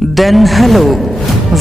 Then hello,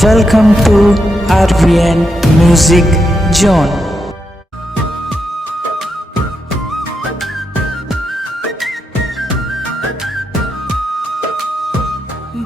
welcome to RVN Music Zone.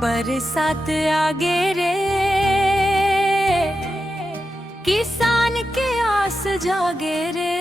बरसात आगे रे, किसान के आस जागे रे।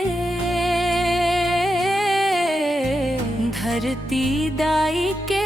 धरती दाई के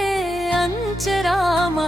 अंचरा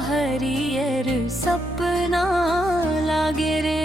हरियर सपना लागे रे।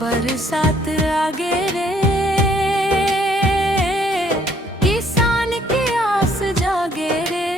बरसात आगे रे, किसान के आस जागे रे।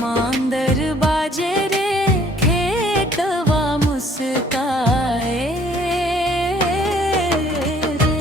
मांदर बाजे रे, खेतवा मुस्काए रे।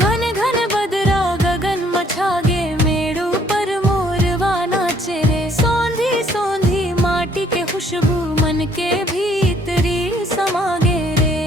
घन घन बदरा गगन मछागे, मेड़ू पर मोरवा नाचे रे। सौंधी सौंधी माटी के खुशबू मन के भीतरी समागे रे।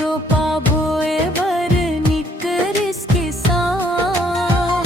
रोपा बोए बर निकरिस किसान,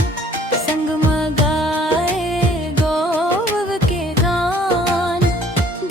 संग मगाए गौव के गान।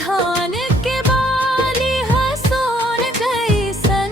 धान के बाली हसोन जैसन,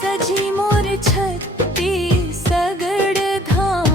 सजी मोर छत्ती सगड़ धाम।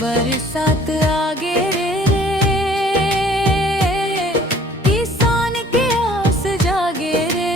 बरसात आगे रे, किसान के आस जागे रे।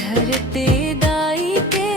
धरते दाई के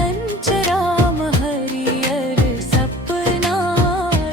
अंचरा हरियर सपना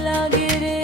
लागे रे।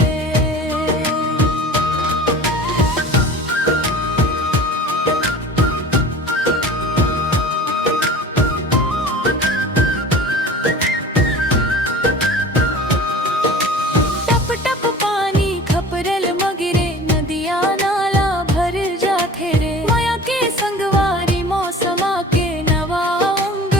टप टप पानी खपरल मगिरे, नदिया नाला भर जाथे रे। माया के संगवारी मौसमा के नवा अंग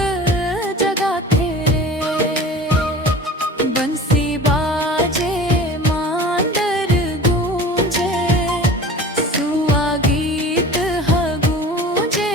जगाथे रे। बंसी बाजे मांदर गूंजे, सुआ गीत ह गूंजे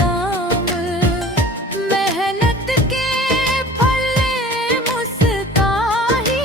गाम। मेहनत के फले मुस्काही,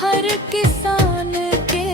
हर किसान के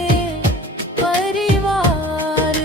परिवार।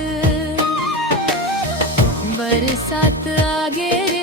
बरसात आगे रे,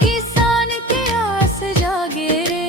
किसान के आस जागे रे।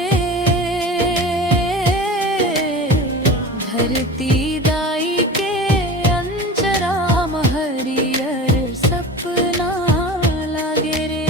धरती दाई के अंचरा हरियर सपना लागे रे।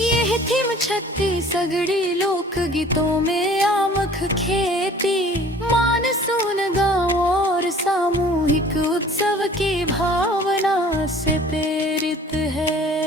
यह थी छत्ती सगड़ी लोक गीतों में आमक खेती। मानसून गाँव और सामूहिक उत्सव की भावना से प्रेरित है।